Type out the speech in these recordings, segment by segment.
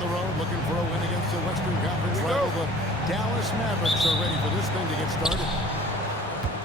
the road looking for a win against the Western Conference rival. The Dallas Mavericks are ready for this thing to get started.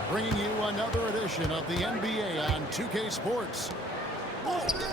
Bringing you another edition of the NBA on 2K Sports.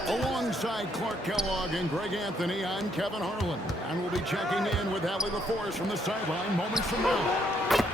Alongside Clark Kellogg and Greg Anthony, I'm Kevin Harlan. And we'll be checking in with Allie LaForce from the sideline moments from now.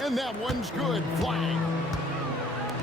And that one's good. Flag.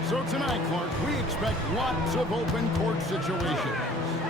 So tonight, Clark, we expect lots of open court situations.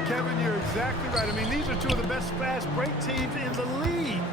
Kevin, you're exactly right. I mean, these are two of the best fast break teams in the league.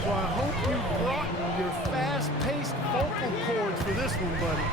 So I hope you brought your fast-paced vocal cords for this one, buddy.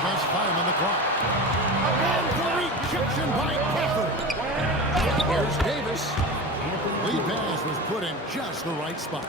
Just 5 on the clock. And the rejection by Crawford. Here's Davis. Lead pass was put in just the right spot.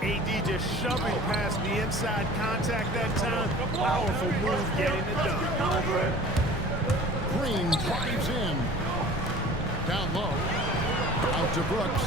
AD just shoving past the inside contact that time. Powerful move getting it done. Green drives in. Down low. Out to Brooks.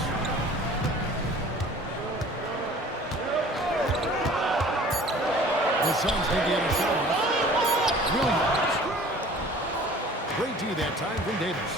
The Suns need to get a shot off. Williams. Great D that time from Davis.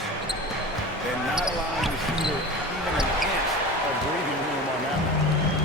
And not allowing the shooter even an inch of breathing room on that one.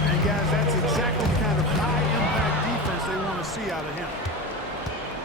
And guys, that's exactly the kind of high-impact defense they want to see out of him.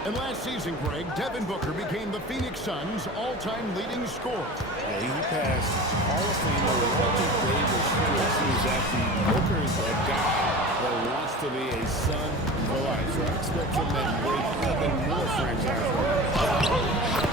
And last season, Greg, Devin Booker became the Phoenix Suns' all-time leading scorer. Yeah, he passed Hall of Famer Walton Davis to accuse that Booker is a guy that wants to be a Sun for life. So I expect him to break even more franchise records.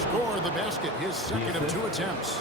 Score the basket, his second of 2 attempts.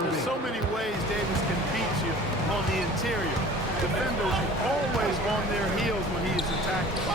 There's so many ways Davis can beat you on the interior. Defenders always on their heels when he is attacking.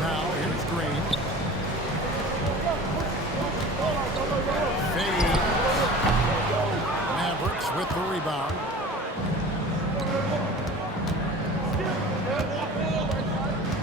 Now, here's Green. Fade. Mavericks with the rebound.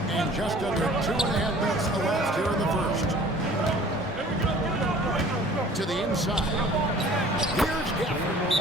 And just under 2.5 minutes elapsed here in the first. To the inside. Here's Gafford.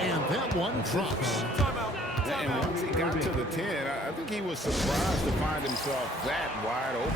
And that one drops. And once he got to the 10, I think he was surprised to find himself that wide open.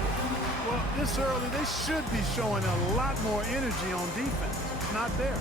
Well, this early, they should be showing a lot more energy on defense. It's not there.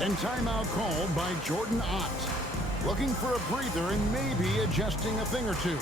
And timeout called by Jordan Ott. Looking for a breather and maybe adjusting a thing or two.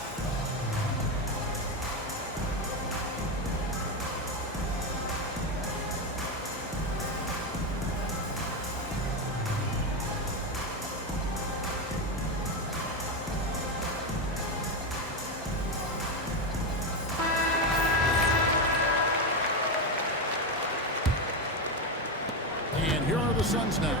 Here are the Suns now.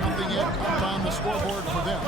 Nothing yet up on the scoreboard for them.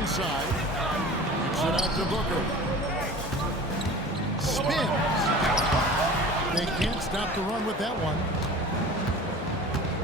Inside. Gets it out to Booker. Spins. They can't stop the run with that one.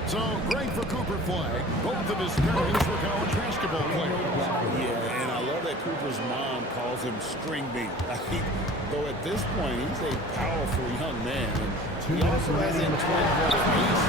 So, great for Cooper Flag. Both of his parents were college basketball players. Yeah, and I love that Cooper's mom calls him String Bean. Though at this point, he's a powerful young man. And he also has a twin brother, Ace,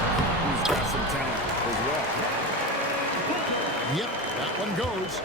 who's got some talent as well. Yep, that one goes.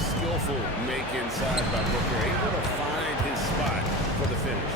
Skillful make inside by Booker, able to find his spot for the finish.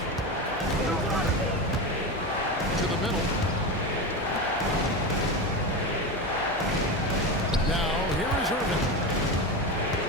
To the middle. Now, here is Irvin.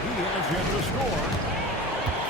He has yet to score.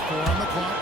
4 on the clock.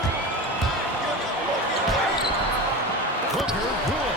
Booker, good.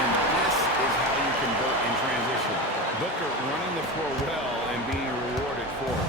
And this is how you convert in transition. Booker running the floor well and being rewarded for it.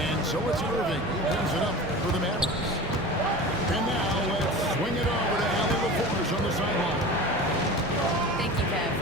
And so it's Irving who brings it up for the Mavericks. And now let's swing it over to Allie LaForce on the sideline. Thank you, Kev.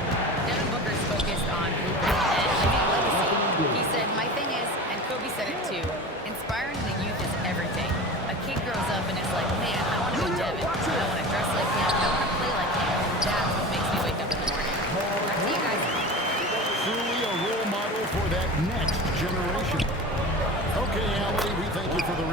Devin Booker's focused on hooping and leaving a legacy. He said, my thing is, and Kobe said it too, inspiring the youth is everything. A kid grows up and is like, man, I want to be Devin. I want to dress like him. I want to play like him. That's what makes me wake up in the morning. Our team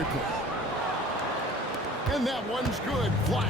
report. And that one's good. Flag.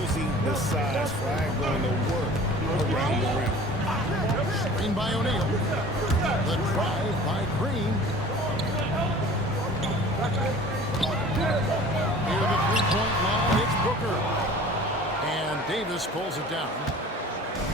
Using the size flag going to work around the rim. Screen by O'Neal. The drive by Green. Near the three-point line, it's Booker. And Davis pulls it down.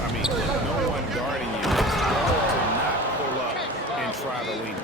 I mean, no one guarding you. It's hard to not pull up and try to lead.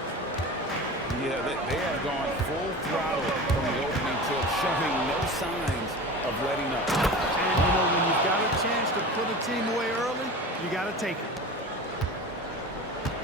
Yeah, they are gone full throttle from the opening tip, showing no signs of letting up. And, you know, when you've got a chance to put a team away early, you got to take it.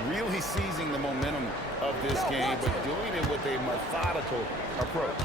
Really seizing the momentum of this game, but doing it with a methodical approach.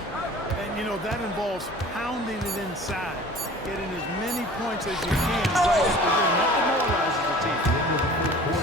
And, you know, that involves pounding it inside, getting as many points as you can right at the rim. That demoralizes the team.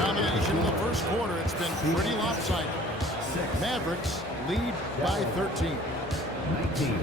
Combination in the first quarter, it's been pretty lopsided. Mavericks lead by 13. 19.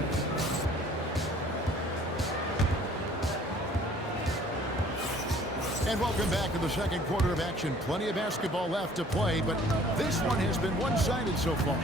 And welcome back to the second quarter of action. Plenty of basketball left to play, but this one has been one-sided so far.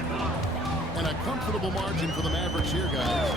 And a comfortable margin for the Mavericks here, guys.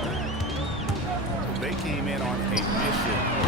They came in on a mission,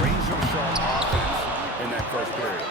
razor-sharp offense in that first period.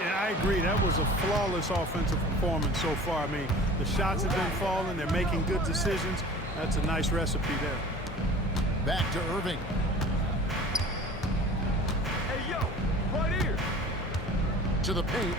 Yeah, I agree. That was a flawless offensive performance so far. I mean, the shots have been falling. They're making good decisions. That's a nice recipe there. Back to Irving. Hey, yo, right here. To the paint.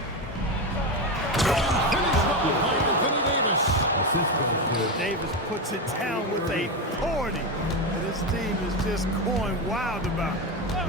And finished off by Anthony Davis. Assist goes to Davis puts it down with a 40. And his team is just going wild about it.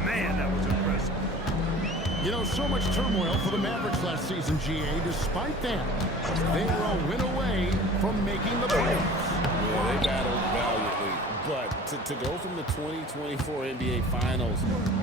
Man, that was impressive. You know, so much turmoil for the Mavericks last season, GA. Despite that, they were a win away from making the playoffs. Yeah, they battled valiantly. But to go from the 2024 NBA Finals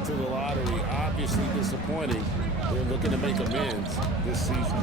to the lottery, obviously disappointing. They're looking to make amends this season.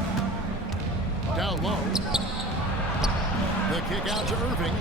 Down low. The kick out to Irving.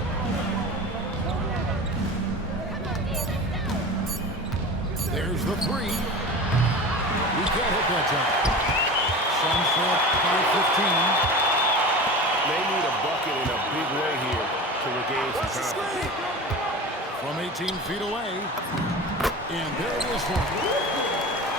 There's the three. He can't hit that time. Suns for 5-15. They need a bucket in a big way here to regain some confidence. From 18 feet away. And there it is for him.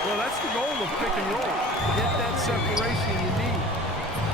Well, that's the goal of pick and roll. Get that separation you need.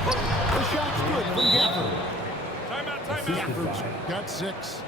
The shot's good from Gafford. Timeout. Gafford's got 6.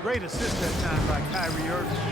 Great assist that time by Kyrie Irving.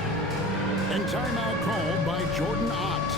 And timeout called by Jordan Ott.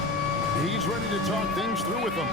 He's ready to talk things through with them.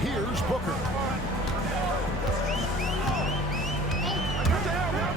Here's Booker.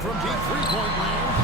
From deep three-point range.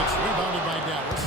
It's rebounded by Dallas.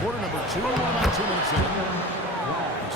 Quarter number 2, about 2 minutes in.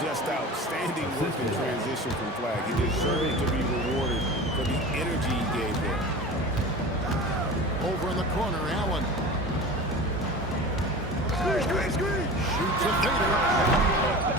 Just outstanding work in transition from flag. He deserved to be rewarded for the energy he gave there. Over in the corner, Allen. Shoots a fader.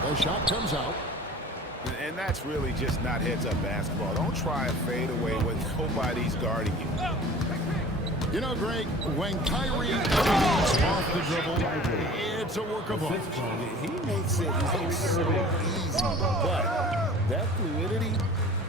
The shot comes out. And that's really just not heads-up basketball. Don't try a fadeaway when nobody's guarding you. You know, Greg, when Kyrie is off the dribble, it's a work of art. He makes it look so easy, but that fluidity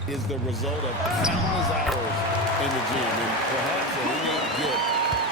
is the result of countless hours in the gym, and perhaps a real gift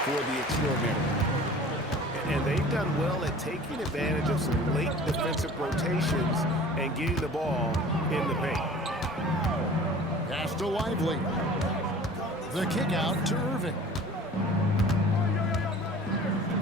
for the extraordinary. And they've done well at taking advantage of some late defensive rotations and getting the ball in the paint. Pass to Lively. The kick out to Irving.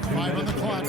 5 on the clock.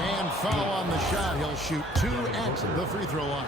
And foul on the shot. He'll shoot 2 at the free throw line.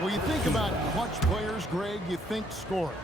Well, you think about clutch players, Greg, you think scoring.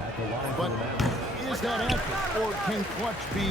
But is that accurate, or can clutch be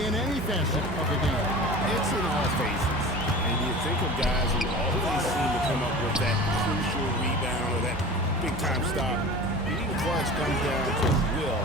in any facet of the game? It's in all phases. And you think of guys who always seem to come up with that crucial rebound or that big-time stop. Being clutch comes down to will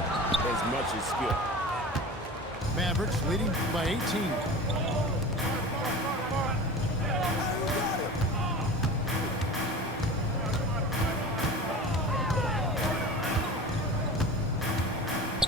as much as skill. Mavericks leading by 18.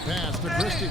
Pass to Christie.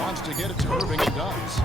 Wants to get it to Irving and does.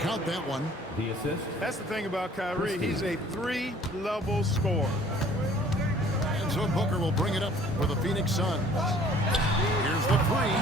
Count that one. The assist. That's the thing about Kyrie. He's a three-level scorer. And so Booker will bring it up for the Phoenix Suns. Here's the three.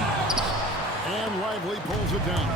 And Lively pulls it down.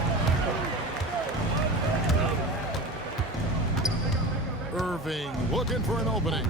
Irving looking for an opening.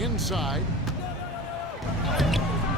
Inside.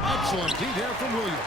Excellent D there from Williams.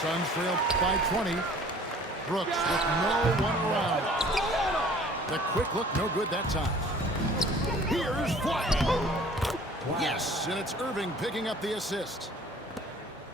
Suns trail by 20. Brooks with no one around. The quick look, no good that time. Here's Flagg. Yes, and it's Irving picking up the assist.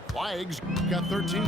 Flagg's got 13.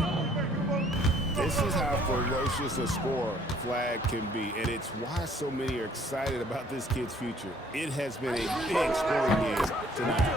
This is how ferocious a scorer Flagg can be, and it's why so many are excited about this kid's future. It has been a big scoring game tonight.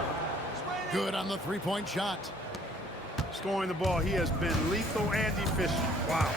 Good on the three-point shot. Scoring the ball, he has been lethal and efficient. Wow.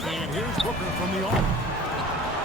And here's Booker from the arc.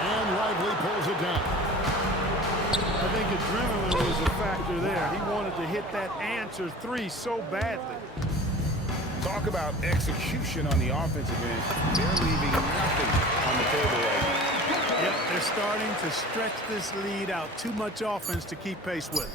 And Lively pulls it down. I think adrenaline was a factor there. He wanted to hit that answer three so badly. Talk about execution on the offensive end. They're leaving nothing on the table right now. Yep, they're starting to stretch this lead out. Too much offense to keep pace with.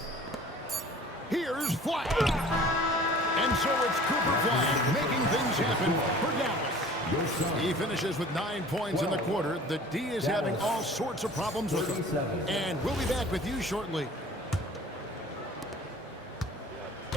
Here's Flagg. And so it's Cooper Flagg making things happen for Dallas. He finishes with 9 points in the quarter. The D is having all sorts of problems with him. And we'll be back with you shortly.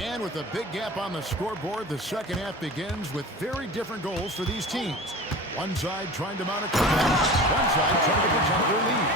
And with a big gap on the scoreboard, the second half begins with very different goals for these teams. One side trying to mount a comeback, one side trying to protect their lead.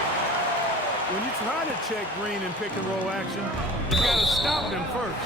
When you try to check Green in pick-and-roll action, you got to stop him first.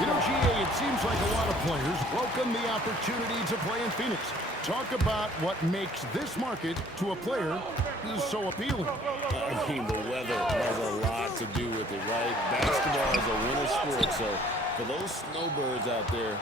You know, GA, it seems like a lot of players welcome the opportunity to play in Phoenix. Talk about what makes this market to a player who's so appealing. I mean, the weather has a lot to do with it, right? Basketball is a winter sport, so for those snowbirds out there,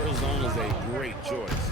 Arizona's a great choice.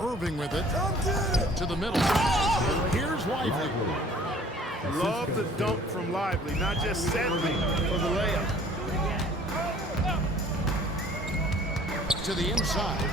Irving with it to the middle. Here's Lively. Love the dunk from Lively, not just settling for the layup. To the inside.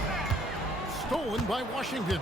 Stolen by Washington.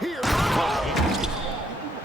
Here's Flagg.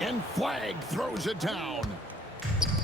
And Flagg throws it down.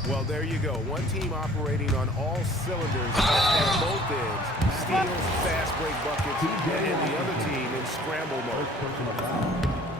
Well, there you go. One team operating on all cylinders at both ends. Steals, fast break buckets, and the other team in scramble mode.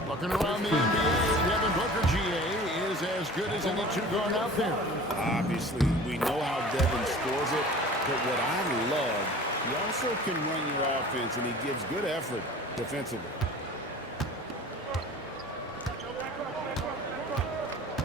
Looking around the NBA, Devin Booker, GA, is as good as any two-guard out there. Obviously, we know how Devin scores it, but what I love, he also can run your offense, and he gives good effort defensively.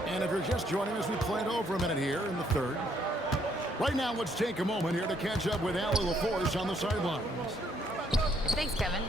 And if you're just joining us, we played over a minute here in the third. Right now, let's take a moment here to catch up with Allie LaForce on the sidelines. Thanks, Kevin.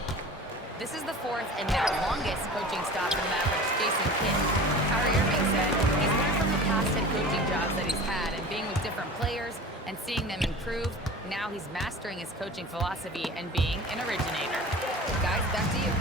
This is the fourth and now longest coaching stop for the Mavericks, Jason Kidd. Kyrie Irving said he's learned from the past head coaching jobs that he's had and being with different players and seeing them improve. Now he's mastering his coaching philosophy and being an originator. Guys, back to you.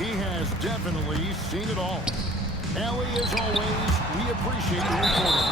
He has definitely seen it all. Allie, as always, we appreciate your reporting.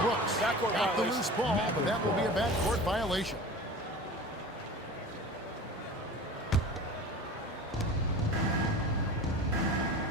Brooks got the loose ball, but that will be a backcourt violation.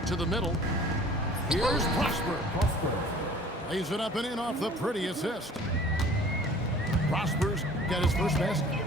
To the middle. Here's Prosper. Lays it up and in off the pretty assist. Prosper's got his first basket.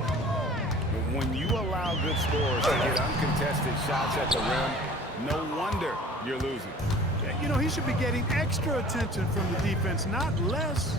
When you allow good scorers to get uncontested shots at the rim, no wonder you're losing. You know, he should be getting extra attention from the defense, not less.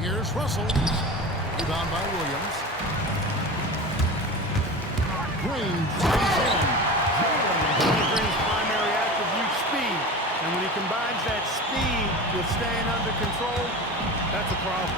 Here's Russell. Rebound by Williams. Green drives in. Green's primary attribute, speed. And when he combines that speed with staying under control, that's a problem.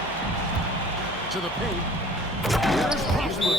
To the paint. Here's Prosper.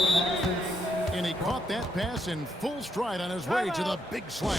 And he caught that pass in full stride on his way to the big slam.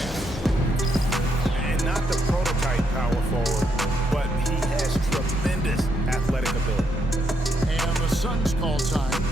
And not the prototype power forward, but he has tremendous athletic ability. And the Suns call time.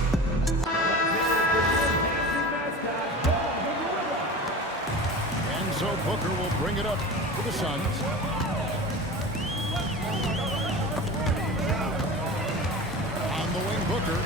And so Booker will bring it up for the Suns. On the wing, Booker.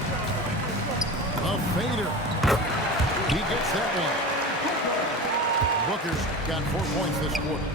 A fader. He gets that one. Booker's got 4 points this quarter.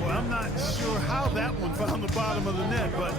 Well, I'm not sure how that one found the bottom of the net, but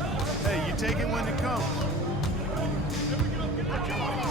hey, you take it when it comes.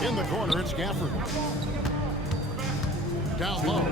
In the corner, it's Gafford. Down low.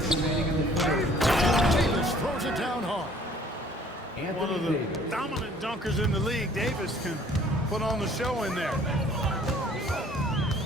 Davis throws it down hard. One of the dominant dunkers in the league. Davis can put on the show in there.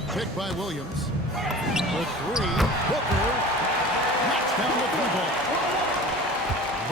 Picked by Williams. The three. Booker knocks down the three ball.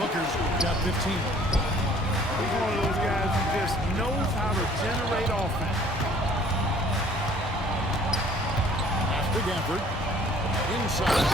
Booker's got 15. He's one of those guys who just knows how to generate offense. Pass to Gafford. Inside.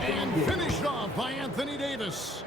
And finished off by Anthony Davis.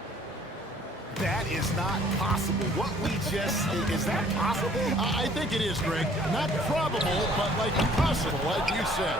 That is not possible. What we just, is that possible? I think it is, Greg. Not probable, but like possible, like you said.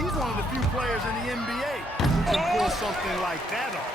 He's one of the few players in the NBA who can pull something like that off.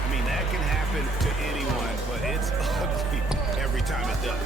I mean, that can happen to anyone, but it's ugly every time it does.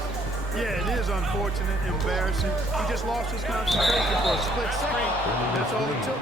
Yeah, it is unfortunate, embarrassing. He just lost his concentration for a split second. That's all it took.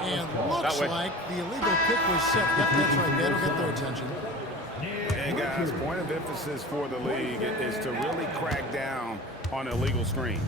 And looks like the illegal kick was set. Yep, that's right. That'll get their attention. And guys, point of emphasis for the league is to really crack down on illegal screens.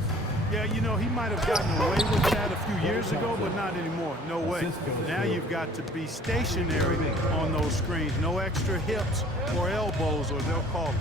Yeah, you know, he might have gotten away with that a few years ago, but not anymore. No way. Now you've got to be stationary on those screens. No extra hips or elbows, or they'll call it.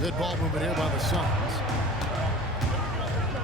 Good ball movement here by the Suns.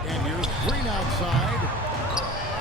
And here's Green outside.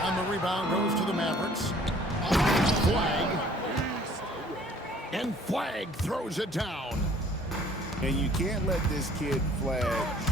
And the rebound goes to the Mavericks. Flag. And Flag throws it down. And you can't let this kid Flag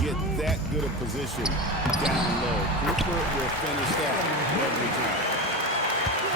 get that good a position down low. Cooper will finish that every time.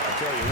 I'll tell you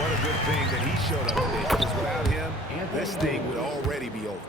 what a good thing that he showed up today, because without him, this thing would already be over.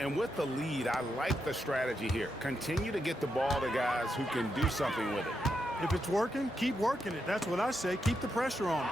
And with the lead, I like the strategy here. Continue to get the ball to guys who can do something with it. If it's working, keep working it. That's what I say. Keep the pressure on it.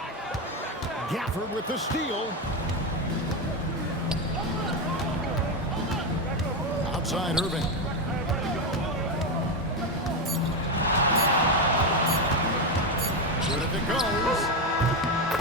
Gafford with the steal. Outside Irving. Good if it goes.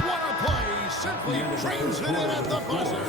What a play. Simply trains it in at the buzzer.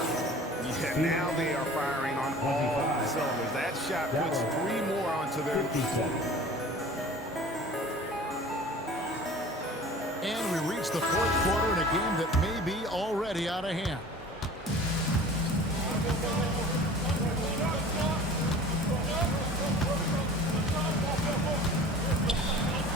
Yeah, now they are firing on all cylinders. That shot puts 3 more onto their team. And we reach the fourth quarter in a game that may be already out of hand.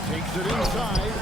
Takes it inside.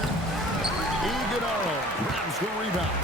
Iguodala grabs the rebound.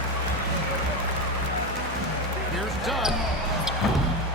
Here's Dunn.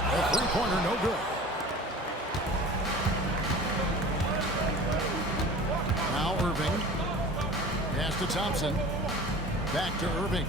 A three-pointer, no good. Now Irving. Pass to Thompson. Back to Irving.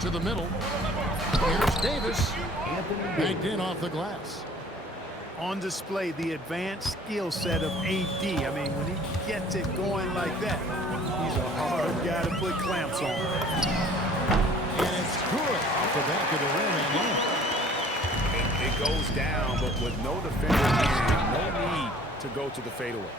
To the middle. Here's Davis. Banked in off the glass. On display, the advanced skill set of AD. I mean, when he gets it going like that, he's a hard guy to put clamps on. And it's good off the back of the rim and in. It goes down, but with no defender here, no need to go to the fadeaway.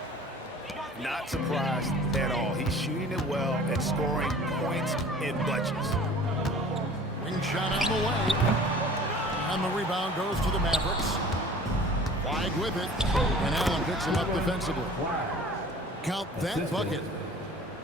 Not surprised at all. He's shooting it well and scoring points in bunches. Ring shot on the way. And the rebound goes to the Mavericks. Flag with it. And Allen picks him up defensively. Count that bucket.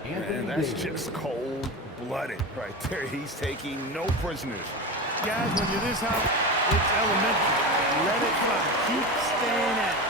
And that's just cold-blooded right there. He's taking no prisoners. Guys, when you're this hot, it's elementary. Let it fly. Keep staying at it.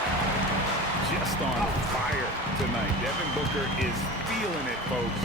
Just on fire tonight. Devin Booker is feeling it, folks.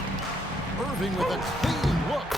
Irving with a clean look.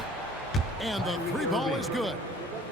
And the three ball is good.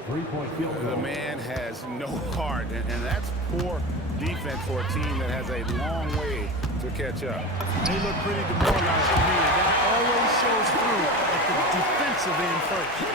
Three-point field goal. The man has no heart, and that's poor defense for a team that has a long way to catch up. They look pretty demoralized to me, and that always shows through at the defensive end first.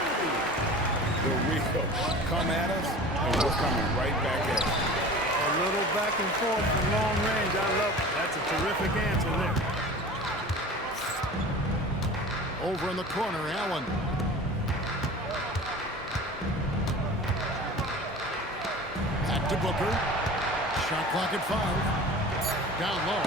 The Rico come at us, and we're coming right back at you. A little back and forth from long range. I love it. That's a terrific answer there. Over in the corner, Allen. Back to Booker. Shot clock at 5. Down low.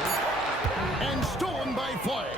And stolen by Flag.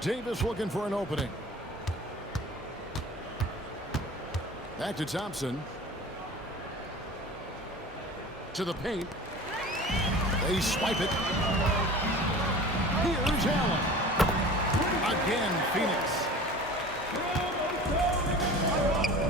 Davis looking for an opening. Back to Thompson. To the paint. They swipe it. Here's Allen. Again, Phoenix.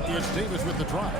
It's Davis with the drive.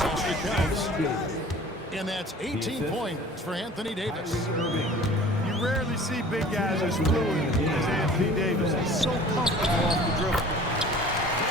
Just it counts. And that's 18 points for Anthony Davis. You rarely see big guys as fluid as Anthony Davis. He's so comfortable off the dribble.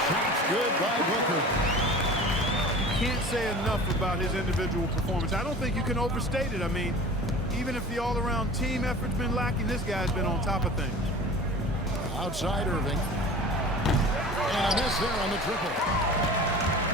Shots good by Booker. Can't say enough about his individual performance. I don't think you can overstate it. I mean, even if the all-around team effort's been lacking, this guy's been on top of things. Outside Irving. And a miss there on the triple.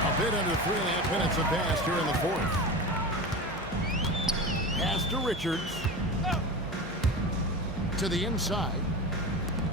A bit under 3.5 minutes have passed here in the fourth. Pass to Richards. To the inside.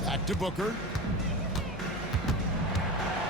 Back to Booker.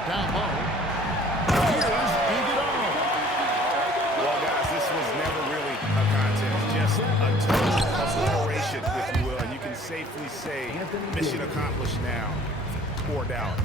Down low. Here's Iguodala. Well, guys, this was never really a contest. Just a total obliteration, if you will. And you can safely say mission accomplished now for Dallas.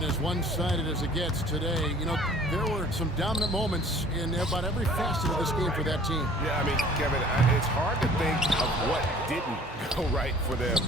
As one-sided as it gets today, you know, there were some dominant moments in about every facet of this game for that team. Yeah, I mean, Kevin, it's hard to think of what didn't go right for them.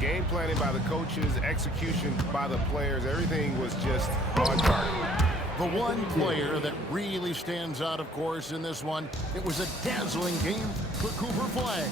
Game planning by the coaches, execution by the players, everything was just on target. The one player that really stands out, of course, in this one, it was a dazzling game for Cooper Flag.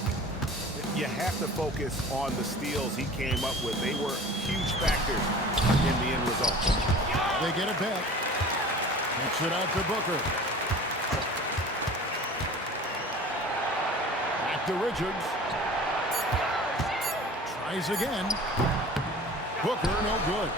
You have to focus on the steals he came up with. They were huge factors in the end result. They get it back. Kicks it out to Booker. Back to Richards. Tries again. Booker, no good.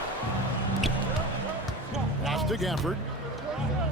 Pass to Gafford.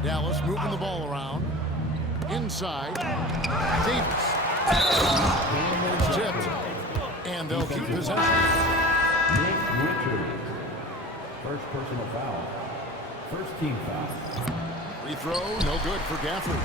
Dallas moving the ball around. Inside. Davis. It's tipped. And they'll keep possession. Richards. First personal foul. First team foul. Free throw, no good for Gafford.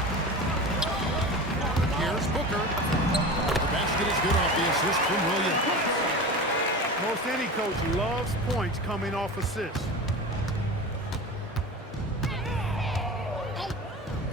Here's Booker. The basket is good off the assist from Williams. Most any coach loves points coming off assists.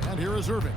And here is Irving.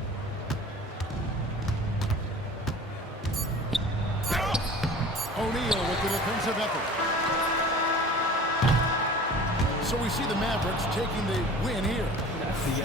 O'Neal with the defensive effort. So we see the Mavericks taking the win here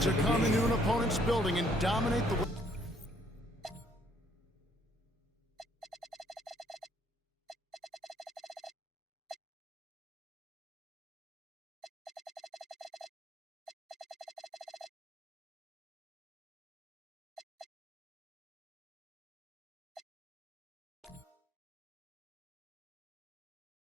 to come into an opponent's building and dominate the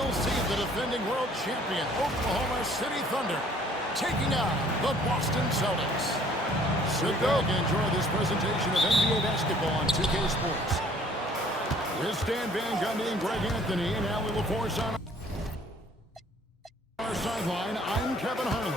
we'll see the defending world champion Oklahoma City Thunder taking on the Boston Celtics. Sit back and enjoy this presentation of NBA basketball on 2K Sports. With Stan Van Gundy and Greg Anthony and Allie LaForce on our sideline, I'm Kevin Harlan.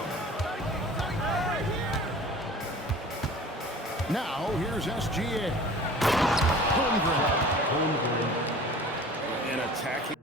Now, here's SGA. Holmgren. And attacking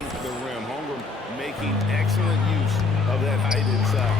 the rim. Holmgren making excellent use of that height inside.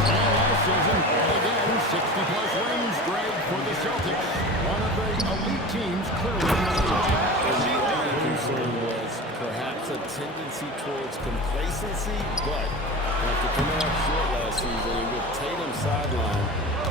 And last season, and again, 60-plus wins, Greg, for the Celtics. One of the elite teams clearly in the league. And the only concern was perhaps a tendency towards complacency, but after coming up short last season and with Tatum sideline,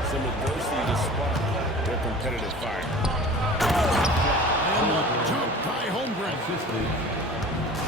some adversity to spark their competitive fire. And the jump by Holmgren.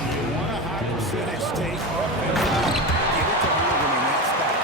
You want a high percentage take up and get it to Holmgren in that spot.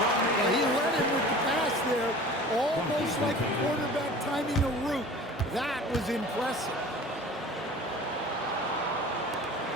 Well, he led him with the pass there, almost like a quarterback timing a route. That was impressive.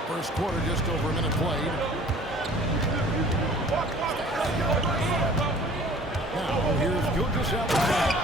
First quarter, just over a minute played. Now, here's Gilgeous-Alexander.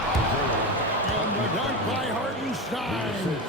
And the dunk by Hartenstein.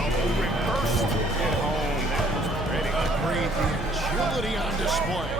Reversed at home. That was pretty. Agreed, the agility on display.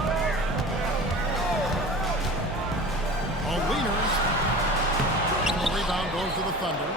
Leaners. And the rebound goes to the Thunder.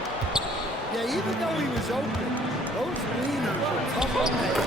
Yeah, even though he was open, those leaners were tough on that.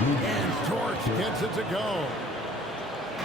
And George gets it to go.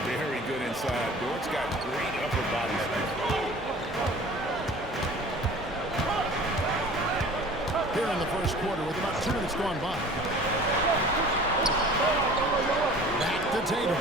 Very good inside. Dort's got great upper body speed. Here in the first quarter with about 2 minutes gone by. Back to Tatum.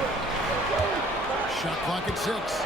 Shot clock at 6.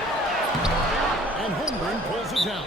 And Holmgren pulls it down.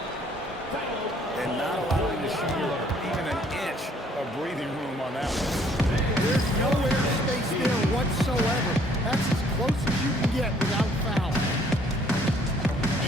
And not allowing the shooter even an inch of breathing room on that one. There's no airspace there whatsoever. That's as close as you can get without foul.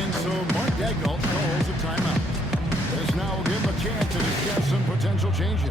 And so Mark Daignault calls a timeout. This now will give him a chance to discuss some potential changes.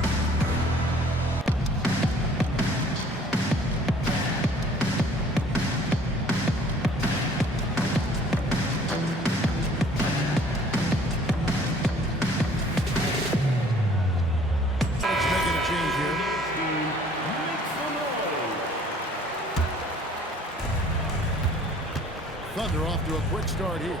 Thunder off to a quick start here.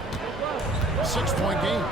6-point game.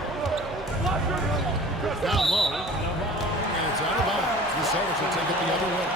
Down low. And it's out of bounds. The Celtics will take it the other way.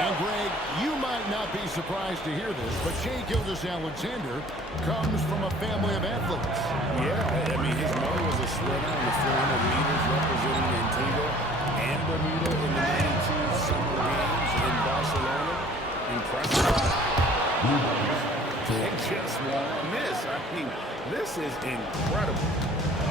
And Greg, you might not be surprised to hear this, but Shai Gilgeous-Alexander comes from a family of athletes. Yeah, I mean, his mother was a sprinter in the 400 meters representing Antigua and Bermuda in the 92 Summer Games in Barcelona. Impressive. They just won't miss. I mean, this is incredible.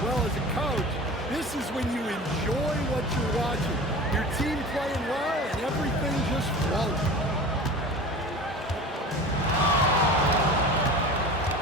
Well, as a coach, this is when you enjoy what you're watching. Your team playing well and everything just flows.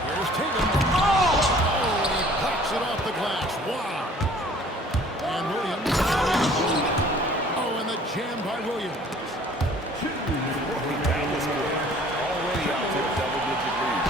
Here's Tatum. Oh, he pops it off the glass. Wow. And Williams. Oh, and the jam by Williams. That was good. Already out to a double-digit lead.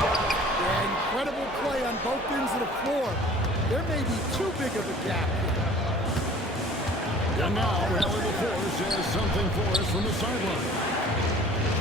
Yeah, incredible play on both ends of the floor. There may be too big of a gap here. And now, Allie LaForce has something for us from the sideline.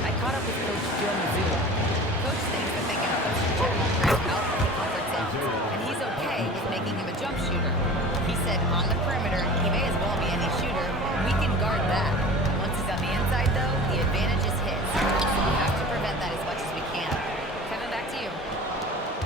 I caught up with Coach Joe Mazzulla. Coach thinks that they can push Jamal Grant out of the comfort zone, and he's okay with making him a jump shooter. He said on the perimeter, he may as well be any shooter. We can guard that. Once he's on the inside, though, the advantage is his. So we have to prevent that as much as we can. Kevin, back to you.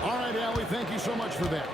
All right, Allie, thank you so much for that.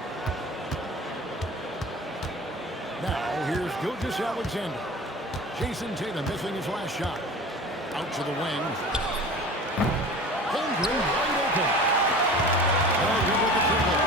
Now, here's Gilgeous-Alexander. Jason Tatum missing his last shot. Out to the wing. Holmgren wide open. Holmgren with the triple.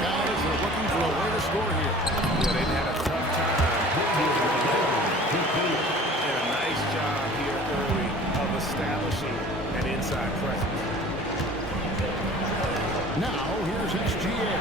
Guys are looking for a way to score here. Yeah, they've had a tough time. Here's SGA.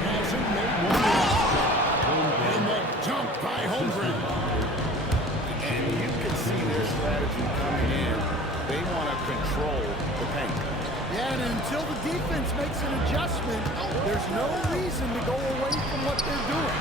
Hasn't made one yet. And the dunk by Holmgren. And you can see their strategy coming in. They want to control the paint. Yeah, and until the defense makes an adjustment, there's no reason to go away from what they're doing.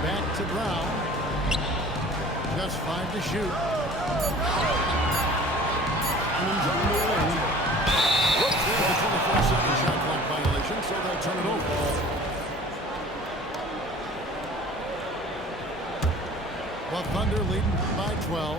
Back to Brown. Just 5 to shoot. He's on the way. Whoops, there's a 24-second shot clock violation, so they'll turn it over. The Thunder leading by 12.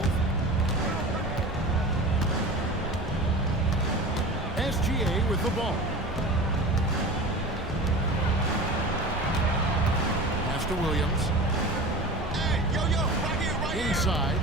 SGA with the ball. Pass to Williams. Hey, right here, right here. Inside.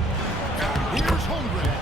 Here's Holmgren.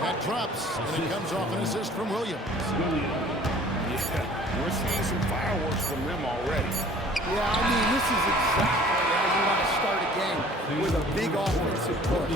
That drops, and it comes off an assist from Williams. Yeah, we're seeing some fireworks from them already. Yeah, I mean, this is exactly how you want to start a game, with a big offensive push.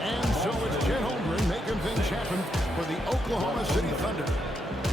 And so it's Chet Holmgren making things happen for the Oklahoma City Thunder.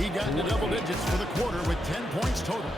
He got into double digits for the quarter with 10 points total.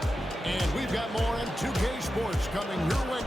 And we've got more on 2K Sports coming your way.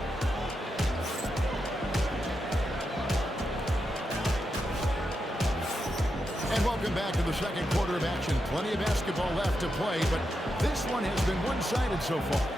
And welcome back to the second quarter of action. Plenty of basketball left to play, but this one has been one-sided so far.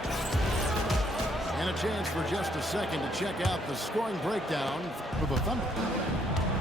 And a chance for just a second to check out the scoring breakdown for the Thunder.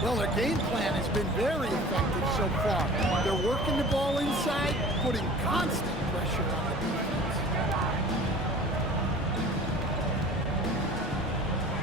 Well, their game plan has been very effective so far. They're working the ball inside, putting constant pressure on the defense.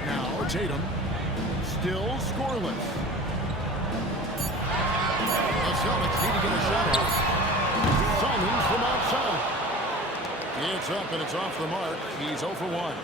Now Tatum, still scoreless. The Celtics need to get a shot off. Simons from outside. It's up and it's off the mark. He's 0 for 1.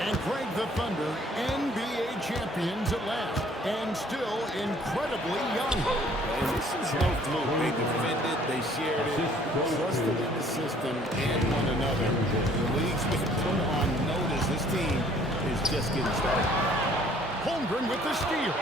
And Craig, the Thunder, NBA champions at last, and still incredibly young. And this is no fluke. They defended, they shared it, trusted in the system and one another. The league's been put on notice. This team is just getting started. Holmgren with the steal.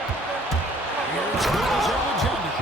Here's Alexander.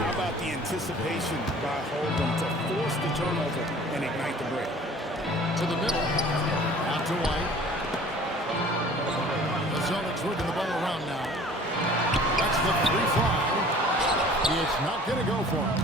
How about the anticipation by Holmgren to force the turnover and ignite the break? To the middle. Out to White. The Celtics working the ball around now. That's the 3-fly. It's not going to go for him.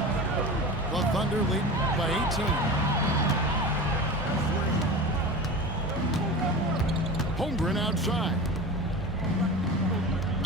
The Thunder leading by 18. Holmgren outside.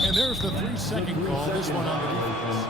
And there's the 3-second call. This one on the defense.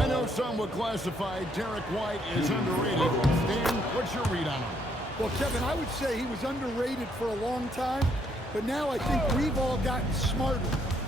I know some would classify Derek White as underrated. Dan, what's your read on him? Well, Kevin, I would say he was underrated for a long time, but now I think we've all gotten smarter,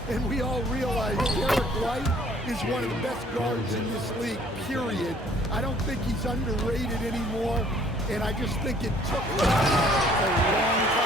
and we all realize Derek White is one of the best guards in this league, period. I don't think he's underrated anymore, and I just think it took a long time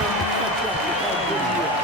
to catch up with how good he is.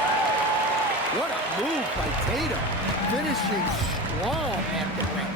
What a move by Tatum, finishing strong at the rim.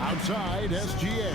Outside, SGA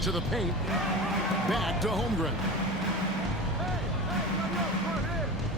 to the paint. Back to Holmgren.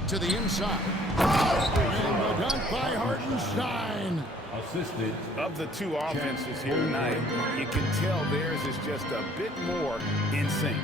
To the inside. And the dunk by Hartenstein. Assisted. Of the two offenses here tonight, you can tell theirs is just a bit more in sync.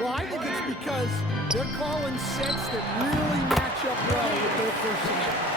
Well, I think it's because they're calling sets that really match up well with their personnel.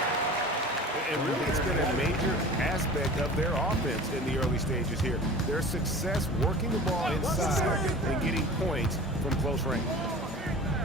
And really, it's been a major aspect of their offense in the early stages here. Their success working the ball inside and getting points from close range.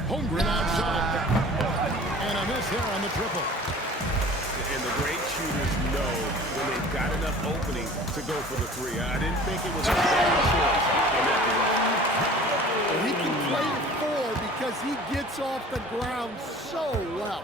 Holmgren outside. And a miss there on the triple. And the great shooters know when they've got enough opening to go for the three. I didn't think it was a bad choice in that direction. Well, he can play the 4 because he gets off the ground so well.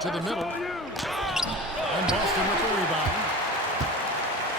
To the middle. And Boston with the rebound.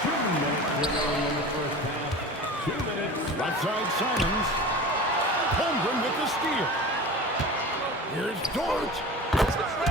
2 minutes remaining in the first half. 2 minutes. Left side, Simons. Holmgren with the steal. Here's Dort.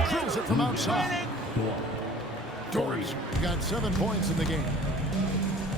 Drills it from outside. Dort got 7 points in the game.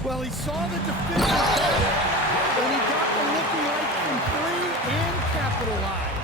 Well, he saw the defender better, and he got the looking right from 3 and capitalized.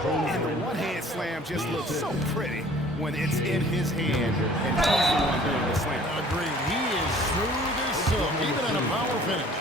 And the one-hand slam just looks so pretty when it's in his hand and he's the one doing the slam. Agreed. He is smooth as silk, even in a power finish.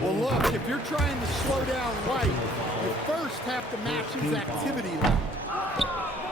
Well, look, if you're trying to slow down White, you first have to match his activity level.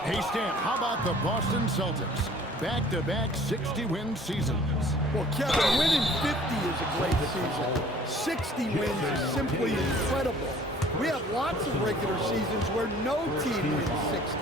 Hey, Stan, how about the Boston Celtics? Back-to-back 60-win seasons. Well, Kevin, winning 50 is a great season. 60 wins is simply incredible. We have lots of regular seasons where no team wins 60.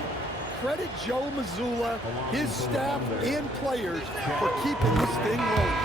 Credit Joe Mazzulla, his staff, and players for keeping this thing rolling.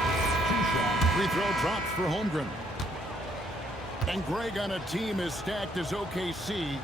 Free throw drops for Holmgren. And Greg, on a team as stacked as OKC,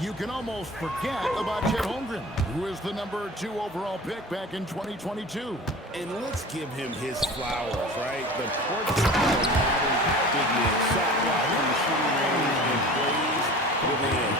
you can almost forget about Chet Holmgren, who is the #2 overall pick back in 2022. And let's give him his flowers, right? The portrait of a modern big man. Shot block from the shooting range and plays within.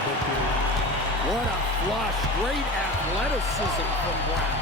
What a flush. Great athleticism from Brown.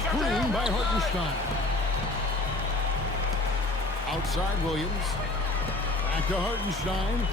Screen by Hartenstein. Outside Williams. Back to Hartenstein.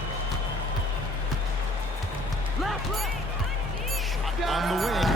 Shot on the wing.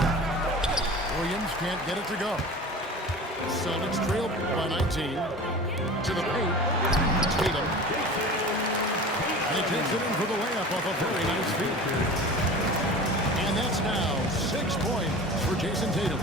Williams can't get it to go. Celtics trail by 19. To the paint. Tatum. And he takes it in for the layup off a very nice feed. And that's now 6 points for Jason Tatum.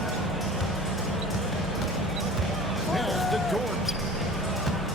Pass to Dort.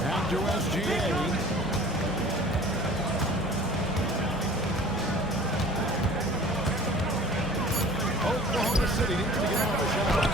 Back to SGA. Oklahoma City needs to get off the shot.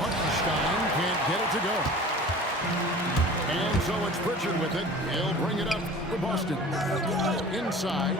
Hartenstein can't get it to go. And so it's Pritchard with it. He'll bring it up for Boston. Inside.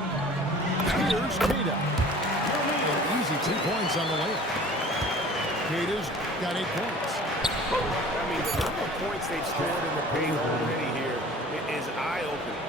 Here's Kada. An easy 2 points on the layup. Kada's got 8 points. I mean, the number of points they've scored in the paint already here is eye-opening.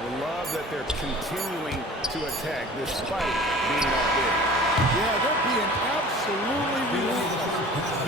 We love that they're continuing to attack despite being up there. Yeah, they're being absolutely relentless,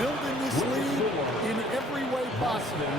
building this lead in every way possible.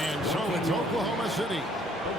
And so it's Oklahoma City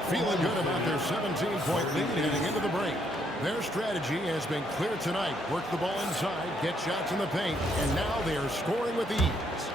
feeling good about their 17-point lead heading into the break. Their strategy has been clear tonight. Work the ball inside, get shots in the paint, and now they are scoring with ease.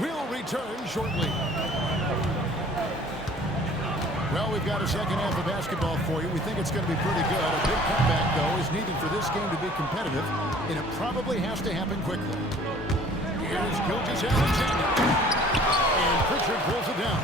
We'll return shortly. Well, we've got a second half of basketball for you. We think it's going to be pretty good. A big comeback, though, is needed for this game to be competitive, and it probably has to happen quickly. Here's Gilgeous-Alexander. And Pritchard pulls it down.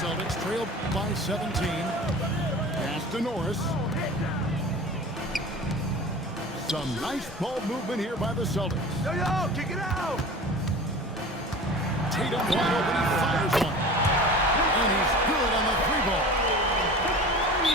Celtics trail by 17. Pass to Norris. Some nice ball movement here by the Celtics. Yo, kick it out! Tatum wide open, he fires one. And he's good on the 3-ball.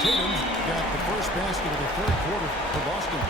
Tatum's got the first basket of the third quarter for Boston.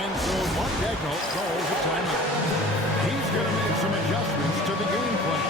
And so Mark Daigneault calls a timeout. He's going to make some adjustments to the game plan.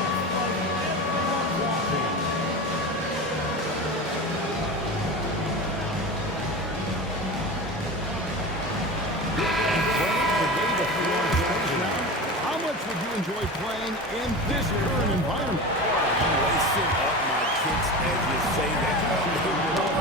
How much would you enjoy playing in this current environment? I'm wasting up my kicks as you say that.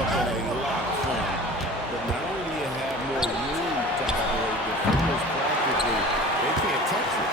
Having a lot of fun. But not only do you have more room to operate, the fielders practically, they can't touch it.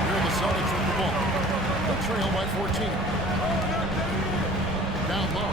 Here are the Celtics with the ball. They trail by 14. Down low.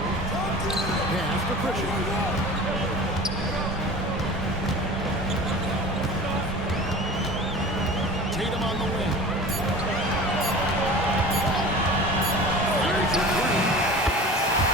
Pass to Pritchard. Tatum on the wing. Fires for three.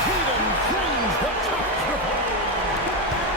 Tatum drains the top triple.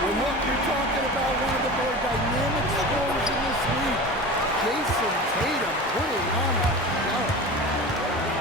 Well, look, you're talking about one of the more dynamic scorers in this league. Jason Tatum putting on a show.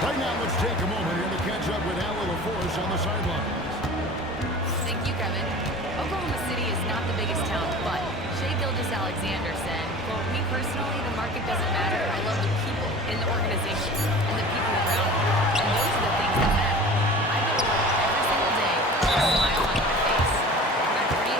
Right now, let's take a moment here to catch up with Al LaForce on the sidelines. Thank you, Kevin. Oklahoma City is not the biggest town, but Shai Gilgeous-Alexander said, quote, "Me personally, the market doesn't matter. I love the people in the organization and the people around me. And those are the things that matter. I go to work every single day with a smile on my face. I'm pretty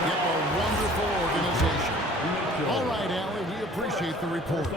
Yep, a wonderful organization. All right, Allie, we appreciate the report.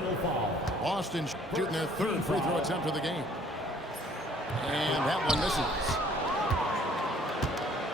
Boston shooting their third free throw attempt of the game. And that one misses.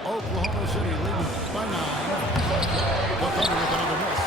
Oklahoma City leading by 9. The Thunder with another miss.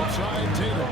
Outside Tatum.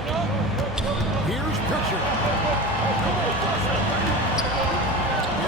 Here's Pritchard.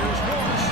Here's Morris.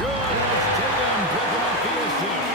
Good as Tatum picking up the assist.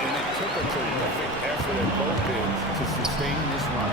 And it took a terrific effort at both ends to sustain this run.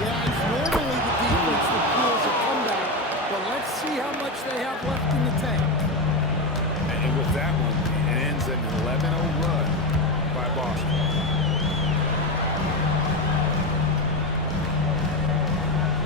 Yeah, it's normally the defense that fuels a comeback, but let's see how much they have left in the tank. And with that one, it ends an 11-0 run by Boston.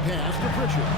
Pass to Pritchard.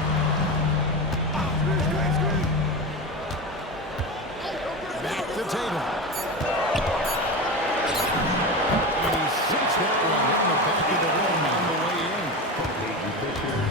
Back to Tatum. And he sinks that one in the back of the rim on the way in.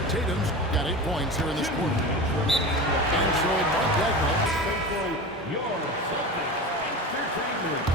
Tatum's got 8 points here in this quarter. And so Mark Wagner. Your Celtics Entertainment.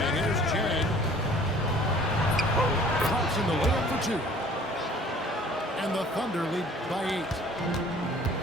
And here's Chad. In the layup for 2. And the Thunder lead by 8.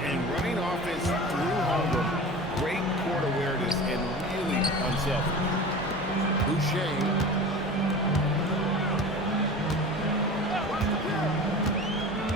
And running offense through Holmgren. Great court awareness and really unselfish. Boucher.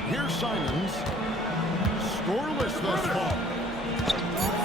Here's Simons. Scoreless thus far.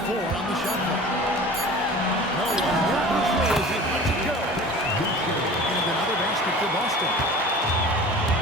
4 on the shot clock. No one near Boucher as he lets it go. And another basket for Boston.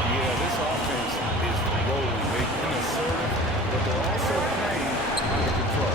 Yeah, this offense is rolling. They've been assertive, but they're also playing under control.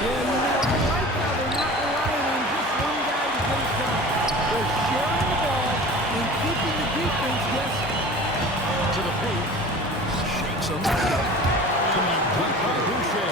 Yeah, I like how they're not relying on just one guy to get it done. They're sharing the ball and keeping the defense, yes. To the paint. Shakes him. And then put by Boucher.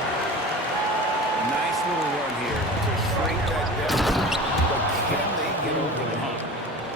Nice little run here to shrink that deficit, but can they get over the hump?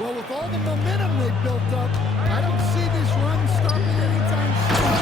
Well, with all the momentum they've built up, I don't see this run stopping anytime soon.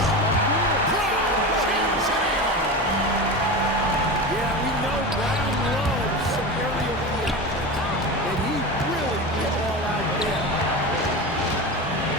Yeah, we know Brown loves some aerial reactions, and he really went all out there.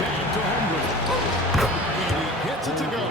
Back to Holmgren. And he gets it to go.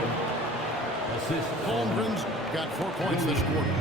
Holmgren's got 4 points this quarter.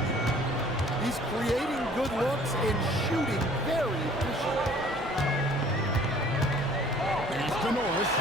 He's creating good looks and shooting very efficient. Pass to Norris.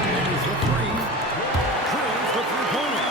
There's the 3. Drills the 3-pointer.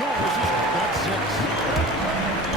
Norris has got 6.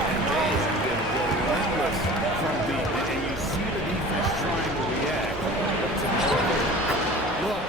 And they have been relentless from deep, and you see the defense trying to react. Look,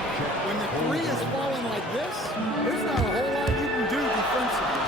when the 3 is falling like this, there's not a whole lot you can do defensively.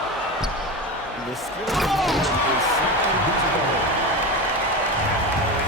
The skill is something to behold.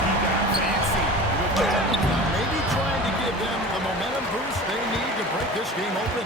He got fancy with that. Maybe trying to give them the momentum boost they need to break this game open.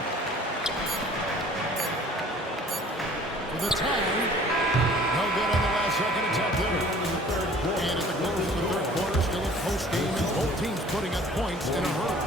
For the tie, no good on the last second attempt there. And at the close of the third quarter, still a close game, and both teams putting up points in a hurry.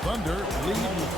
Thunder lead with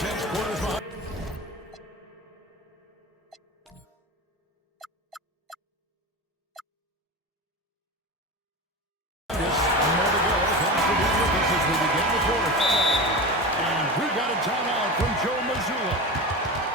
3/10 quarters behind.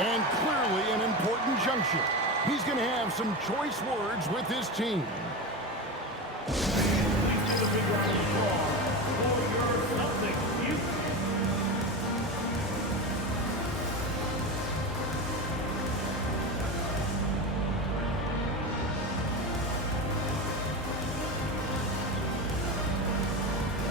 And clearly an important juncture. He's going to have some choice words with his team.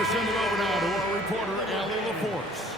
Send it over now to our reporter, Allie LaForce.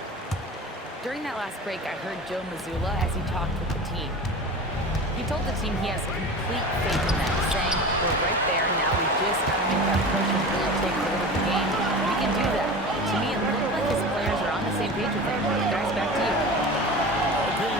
During that last break, I heard Joe Mazzulla as he talked with the team. He told the team he has complete faith in them, saying, "We're right there now. We just got to make that push and really take hold of the game. We can do that." To me, it looked like his players are on the same page with him. Guys, back to you. Okay,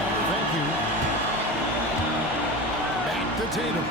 Tatum.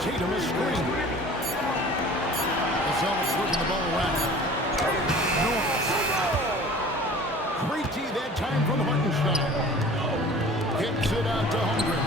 Tatum is screen. The Celtics working the ball around. North. Great D that time from Hartenstein. Kicks it out to Holmgren.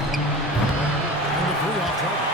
And the three off target.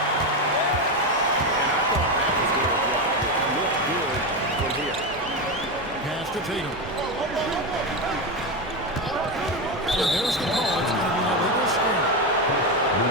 And I thought that was good as well. It looked good from here. Pass to Tatum. And there's the call. It's going to be a legal screen. And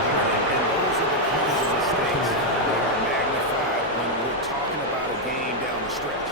those are the kinds of mistakes that are magnified when we're talking about a game down the stretch.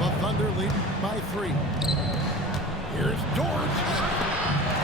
The Thunder lead by 3. Here's George.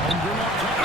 Holmgren up top.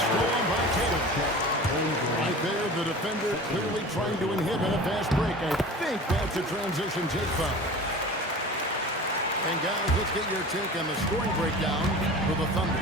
Stolen by Tatum. Right there, the defender clearly trying to inhibit a fast break. I think that's a transition take foul. And guys, let's get your take on the scoring breakdown for the Thunder.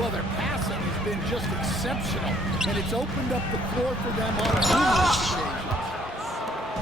Well, their passing has been just exceptional, and it's opened up the floor for them on numerous occasions.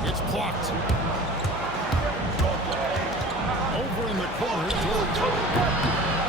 It's blocked. Over in the corner, George.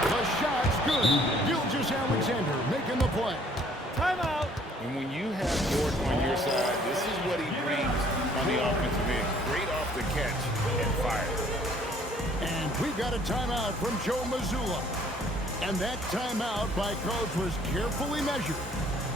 The shot's good. Gilgeous-Alexander making the play. Timeout. And when you have Jordan on your side, this is what he brings on the offensive end. Great off the catch and fire. And we've got a timeout from Joe Mazzulla. And that timeout by Coach was carefully measured,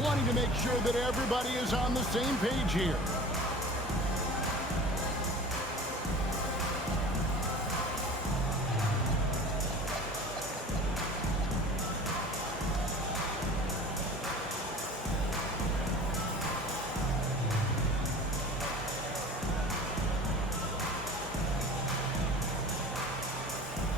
wanting to make sure that everybody is on the same page here.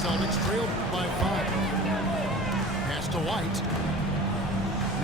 Celtics trailed by 5. Pass to White.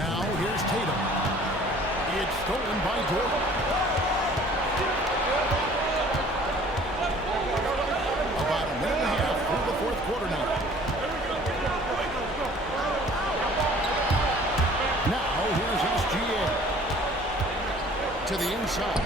Now here's Tatum. It's stolen by Jordan. About a minute and a half through the fourth quarter now. Now here's SGA. To the inside.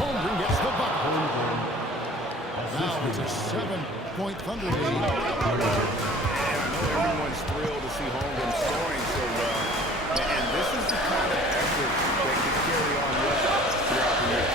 Holmgren gets the buck. Now it's a 7-point Thunder lead. And I know everyone's thrilled to see Holmgren scoring so well. And this is the kind of effort that can carry on with us throughout the year.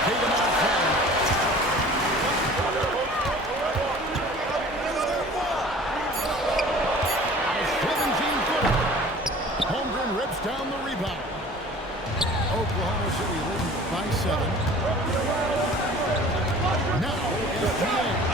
Tatum out front. A 17-footer. Holmgren rips down the rebound. Oklahoma City leading by 7. Now it's GA.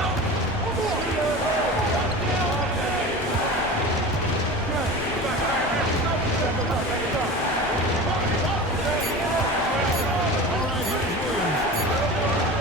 All right, here's Williams.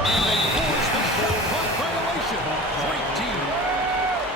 And they force the shot clock violation. Great team.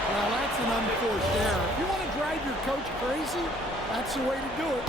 Well, that's an unforced error. If you want to drive your coach crazy, that's the way to do it.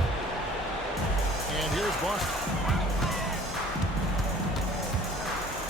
And here's Boston.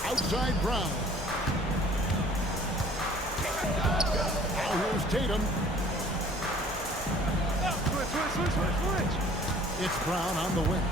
Outside Brown. Now here's Tatum. Switch. It's Brown on the wing.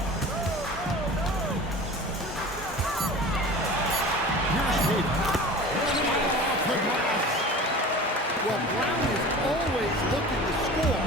Here's Tatum. Off the glass. Well, Brown is always looking to score,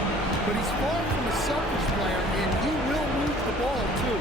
but he's far from a selfish player, and he will move the ball, too.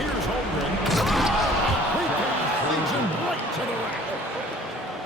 Here's Holmgren. Quick pass leads him right to the rack.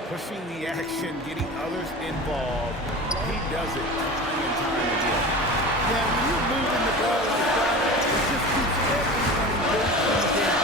Pushing the action, getting others involved. He does it time and time again. Yeah, when you're moving the ball like that, it just keeps everyone engaged in the game.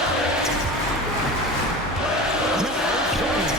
Now, Shaq.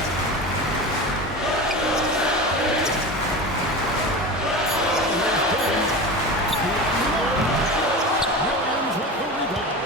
Williams with the rebound.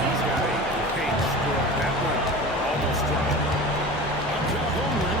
He's got a great score. That one almost dropped. Up to Holmgren.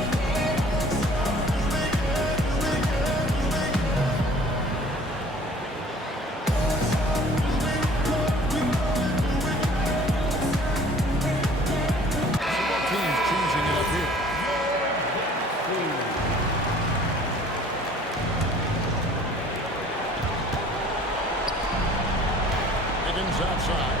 side.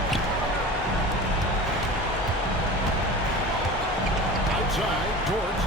Outside, Dort.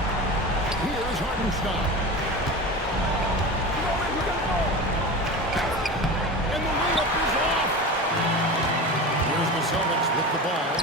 Here's Hartenstein. And the layup is off. Here's the Celtics with the ball.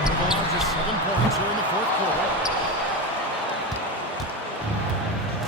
They've allowed just 7 points here in the fourth quarter.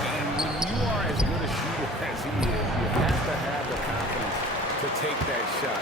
And when you are as good a shooter as he is, you have to have the confidence to take that shot.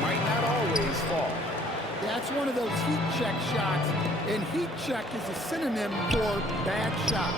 Might not always fall. That's one of those heat check shots, and heat check is a synonym for bad shot.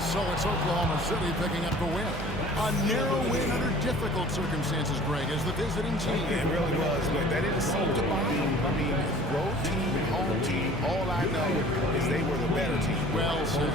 So it's Oklahoma City picking up the win. A narrow win under difficult circumstances, Greg, as the visiting team. It really was, but that didn't seem to bother them. I mean, road team, home team, all I know is they were the better team. Well said.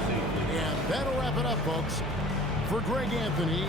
And that'll wrap it up, folks. For Greg Anthony.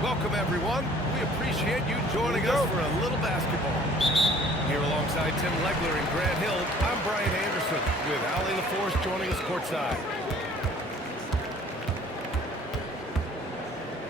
Welcome, everyone. We appreciate you joining us for a little basketball. Here alongside Tim Legler and Grant Hill, I'm Brian Anderson with Allie LaForce joining us courtside.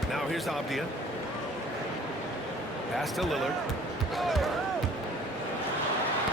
Now here's Abdia. Pass to Lillard.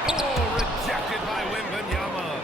Oh, rejected by Wembanyama.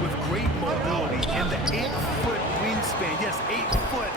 With great mobility and the 8-foot wingspan, yes, 8 foot,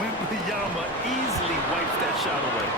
Wembanyama easily wipes that shot away.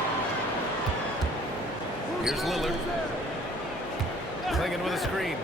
Here's Lillard. Clinging with a screen.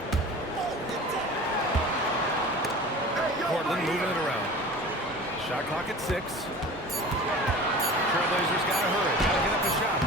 Portland moving it around. Shot clock at 6. Trailblazers gotta hurry. Gotta get up a shot.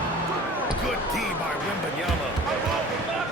Good D by Wembanyama.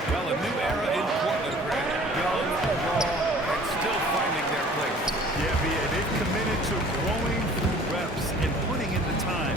Well, a new era in Portland, Grant. Young, raw, and still finding their place. Yeah, B.A., they've committed to growing through reps and putting in the time.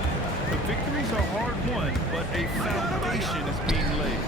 The victories are hard won, but a foundation is being laid.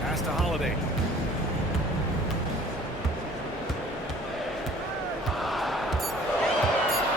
Pass to Holiday.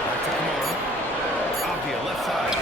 Back to Kamara. Abdia, left side.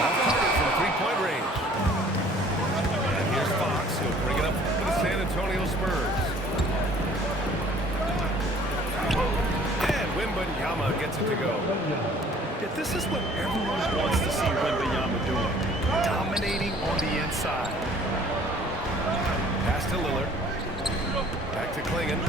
Off target from three-point range. And here's Fox. He'll bring it up for the San Antonio Spurs. And Wembanyama gets it to go. Yeah, this is what everyone wants to see Wembanyama doing. Dominating on the inside. Pass to Lillard. Back to Klingon.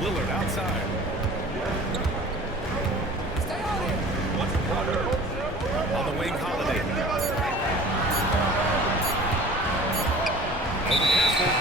Lillard outside. On the wing, Holiday. Over Kessler.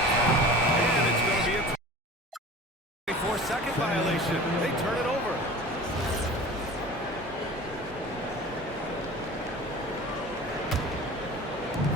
And it's going to be a 24-second violation. They turn it over.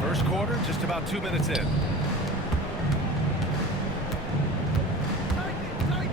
First quarter, just about 2 minutes in.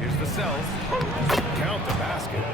Here's the Cells. Count the basket.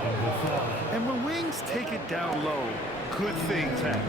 And when wings take it down low, good things happen.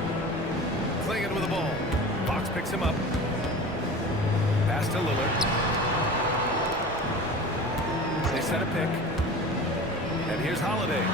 Clinging with the ball. Fox picks him up. Pass to Lillard. They set a pick. And here's Holiday.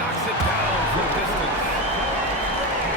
Knocks it down from distance.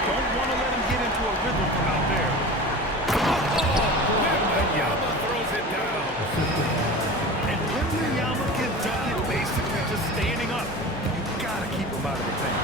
Don't want to let him get into a rhythm from out there. Wembanyama throws it down. And Wembanyama can dunk it basically just standing up. You got to keep him out of the paint.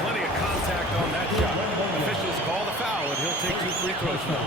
Plenty of contact on that shot. Officials call the foul, and he'll take 2 free throws now.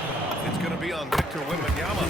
It's going to be on Victor Wembanyama.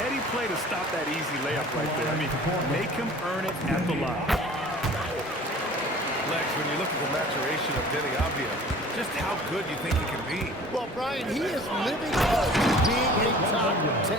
Heady play to stop that easy layup right there. I mean, make him earn it at the line. Lex, when you look at the maturation of Denny Abdia, just how good you think he can be. Well, Brian, he is living up to being a top 10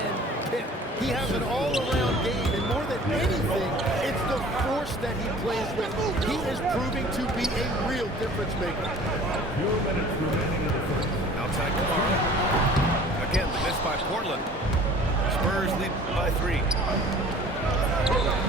pick. He has an all-around game, and more than anything, it's the force that he plays with. He is proving to be a real difference maker. Outside Kamara. Again, the miss by Portland. Spurs lead by 3.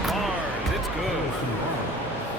Barnes, it's good.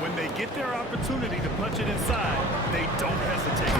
When they get their opportunity to punch it inside, they don't hesitate.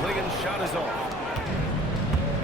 Klingon shot is off.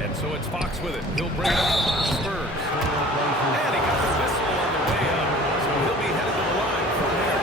And so it's Fox with it. He'll bring it up for the Spurs. And he got the whistle on the way up. So he'll be headed to the line from there.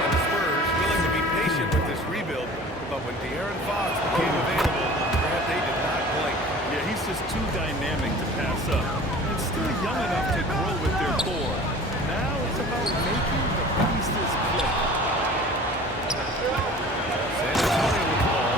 And the Spurs willing to be patient with this rebuild. But when De'Aaron Fox became available, they did not blink. Yeah, he's just too dynamic to pass up. And still young enough to grow with their core. Now it's about making the pieces click. San Antonio with the ball.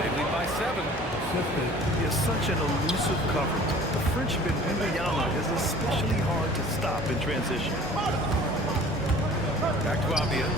They lead by 7. He has such an elusive coverage. The Frenchman Wembanyama is especially hard to stop in transition. Back to Avdia.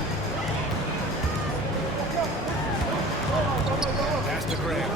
Pass to Graham.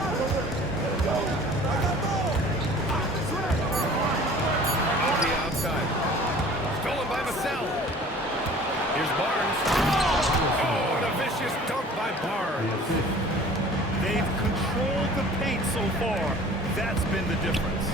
Off the outside. Stolen by Vassell. Here's Barnes. Oh, and a vicious dunk by Barnes. They've controlled the paint so far. That's been the difference.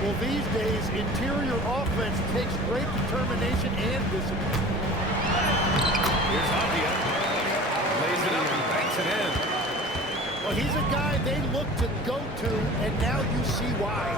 Well, these days, interior offense takes great determination and discipline. Here's Avdia. Lays it up and banks it in. Well, he's a guy they look to go to, and now you see why.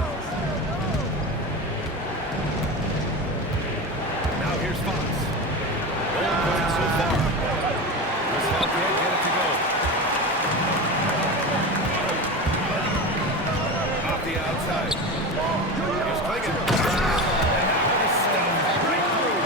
Now here's Fox. Goal point so far. Vassell can't get it to go. Off the outside. Here's Clingan. And now with a step right through.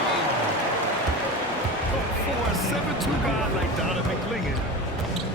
For a 7'2" guy like Donovan Clingan,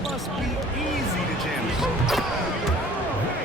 must be easy to jam it.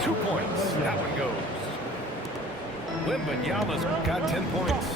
2 points. That one goes. Wembanyama's got 10 points.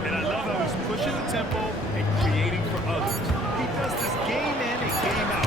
And I love how he's pushing the tempo and creating for others. He does this game in and game out.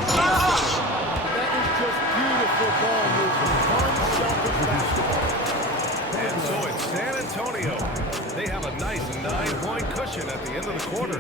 That is just beautiful ball movement. Unselfish basketball. And so it's San Antonio. They have a nice 9-point cushion at the end of the quarter.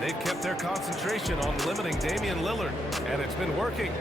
They've kept their concentration on limiting Damian Lillard, and it's been working.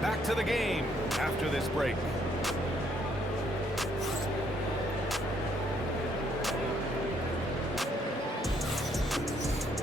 Back to the game after this break.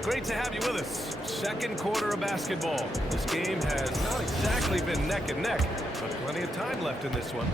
Great to have you with us. Second quarter of basketball. This game has not exactly been neck and neck, but plenty of time left in this one.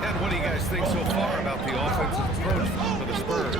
And what do you guys think so far about the offensive approach for the Spurs?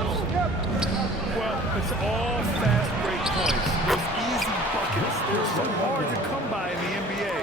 Well, it's all fast break points. Those easy buckets. They're so hard to come by in the NBA.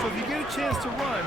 So if you get a chance to run,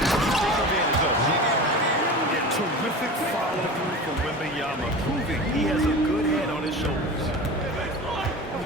take advantage of it. A terrific follow-through from Wembanyama, proving he has a good head on his shoulders.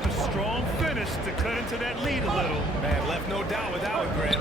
A strong finish to cut into that lead a little. Man, left no doubt with that one, Grant.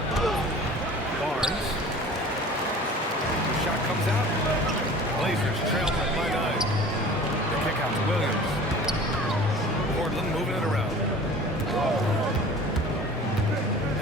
Barnes. Shot comes out. Blazers trail by 9. The kick out to Williams. Portland moving it around.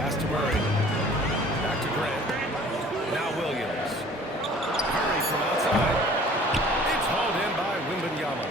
Pass to Murray. Back to Grant. Now Williams. Murray from outside. It's hauled in by Wembanyama.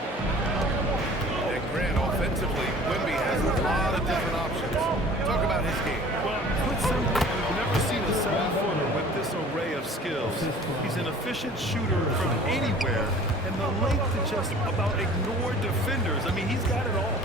And Grant offensively, Wemby has a lot of different options. Talk about his game. Well, put simply, we've never seen a 7-footer with this array of skills. He's an efficient shooter from anywhere, and the length to just about ignore defenders. I mean, he's got it all.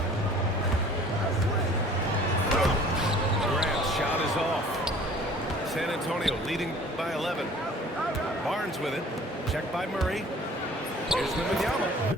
Grant's shot is off. San Antonio leading by 11. Barnes with it. Checked by Murray. Here's Wembanyama.